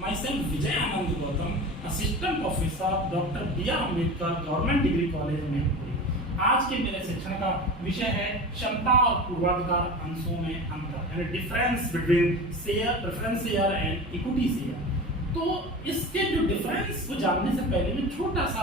myself Vijay Anand Gautam, assistant professor doctor B R. Ambedkar government degree college में। आज के मेरे सेक्शन का विषय है क्षमता और पूर्वाधिकार अंशों में अंतर, यानी difference between share, preference share and equity share. तो इसके जो डिफरेंस को जानने से पहले मैं छोटा सा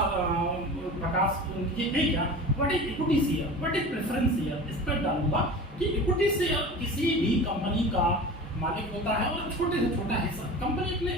प्रकाश ये है क्या, what is equity share, what is preference share, इस पर डालूंगा कि इक्विटी शेयर किसी भी कंपनी का मालिक होता है और छोटे से छोटा हिस्सा कंपनी अपने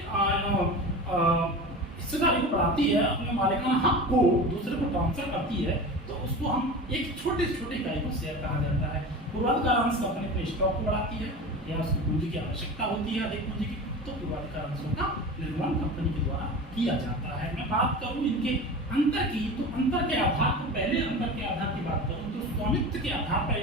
हिस्सेदारी को बढ़ाती है, अपने मालिकाना हक को दूसरे को ट्रांसफर करती है, तो उसको हम एक छोटे से छोटे इकाई को शेयर कहा जाता है। पूर्वाधिकार अंश कंपनी अपने स्टॉक को बढ़ाती है या उसको पूंजी की आवश्यकता होती है अधिक पूंजी की, तो पूर्वाधिकार अंशों का निर्माण कंपनी के द्वारा किया जाता है। मैं बात करूं इनके अंतर की, तो अंतर के आधार पर, पहले अंतर के आधार की बात करूं तो स्वामित्व के आधार पर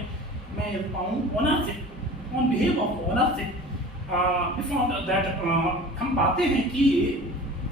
मैं ये पाऊं ownership, on behave of ownership हम पाते हैं कि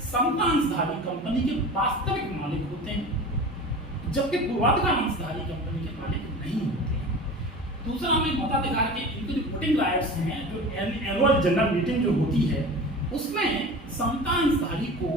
समतांशधारी कंपनी के वास्तविक मालिक होते हैं, जबकि पूर्वाधिकार अंशधारी कंपनी के मालिक नहीं होते हैं। दूसरा, हमें मताधिकार के इनके जो वोटिंग राइट्स हैं, जो एनुअल जनरल मीटिंग जो होती है उसमें समतांशधारी को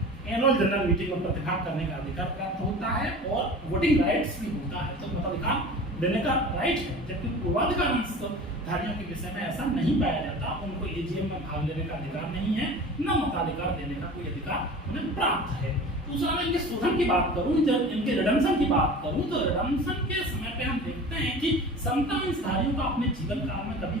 एनुअल जनरल मीटिंग में प्रतिभाग करने का अधिकार प्राप्त होता है और वोटिंग राइट्स भी होता है, तो मताधिकार देने का राइट है। जबकि पूर्वाधिकार अंशधारियों के विषय में ऐसा नहीं पाया जाता, उनको एजीएम में भाग लेने का अधिकार नहीं है, न मताधिकार देने का कोई अधिकार उन्हें प्राप्त है। दूसरा, मैं इनके शोधन की बात करूं, जब इनके रिडम्पशन की बात करूं, तो रिडम्पशन के समय पे हम देखते हैं कि समतांशधारियों का अपने जीवन काल में कभी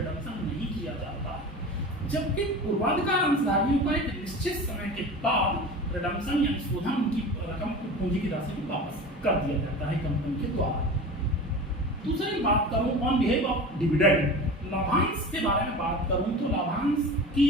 रिडम्पशन नहीं किया जाता, जबकि पूर्वाधिकार अंशधारियों का एक निश्चित समय के बाद रिडम्पशन या शोधन उनकी रकम को, पूंजी की राशि को वापस कर दिया जाता है कंपनी के द्वारा। दूसरी बात करूं ऑन बिहेव ऑफ डिविडेंड, लाभांश के बारे में बात करूं तो लाभांश की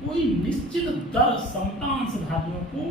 कोई निश्चित दर समतांशधारियों को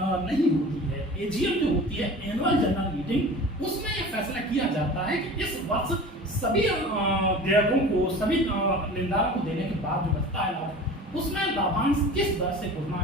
नहीं होती है। एजीएम जो होती है एनुअल जनरल मीटिंग, उसमें यह फैसला किया जाता है कि इस वर्ष सभी देयकों को, सभी लेनदारों को देने के बाद जो बचता है लाभ, उसमें लाभांश किस दर से घोषणा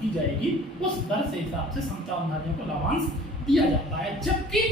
की जाएगी, उस दर से हिसाब से समतांशधारियों को लाभांश दिया जाता है। जबकि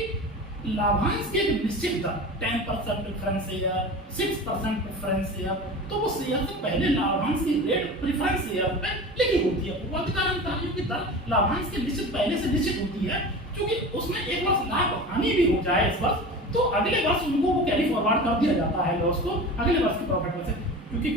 लाभांश के निश्चित दर 10% प्रेफरेंस शेयर, 6% प्रेफरेंस शेयर, तो वो शेयर से पहले लाभांश की रेट प्रेफरेंस शेयर पे लिखी होती है। पूर्वाधिकार अंशधारियों की दर लाभांश के निश्चित पहले से निश्चित होती है, क्योंकि उसमें एक वर्ष लाभ हानि भी हो जाए इस वर्ष, तो अगले वर्ष उनको वो कैरी फॉरवर्ड कर दिया जाता है लॉस को अगले वर्ष के प्रॉफिट में से। क्योंकि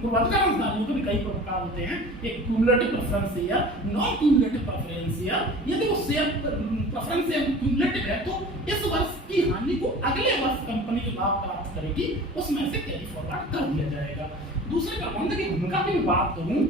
पूर्वाधिकार अंशधारियों के भी कई प्रकार होते हैं, एक cumulative preference share, non cumulative preference share. यदि वो शेयर प्रेफरेंस शेयर क्यूमुलेटिव है तो इस वर्ष की हानि को अगले वर्ष कंपनी जो लाभ प्राप्त करेगी उसमें से कैरी फॉरवर्ड कर दिया जाएगा। दूसरे, प्रबंधन की भूमिका की बात करूं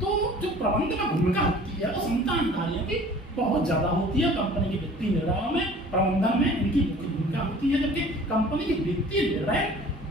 तो जो प्रबंधन में भूमिका होती है वो समतांशधारियों की बहुत ज्यादा होती है। कंपनी के वित्तीय निर्णयों में, प्रबंधन में इनकी मुख्य भूमिका होती है, जबकि कंपनी के वित्तीय निर्णय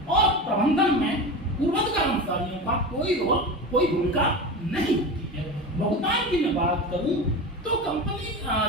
और प्रबंधन में पूर्वाधिकार अंशधारियों का कोई रोल, कोई भूमिका नहीं होती है। भुगतान की मैं बात करूं तो कंपनी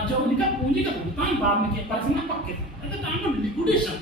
जो उनका पूंजी का भुगतान बाद में किया, परिसमापक के टाइम ऑफ लिक्विडेशन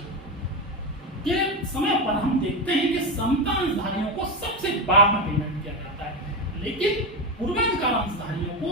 के समय पर हम देखते हैं कि समतांशधारियों को सबसे बाद में पेमेंट किया जाता है, लेकिन पूर्वाधिकार अंशधारियों को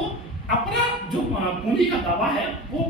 अपना जो पूंजी का दावा है वो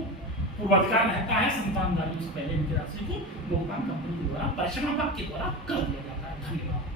पूर्वाधिकार रहता है, समतांशधारियों से पहले इनकी राशि को भुगतान कंपनी के द्वारा, परिसमापक के द्वारा कर दिया जाता है। धन्यवाद।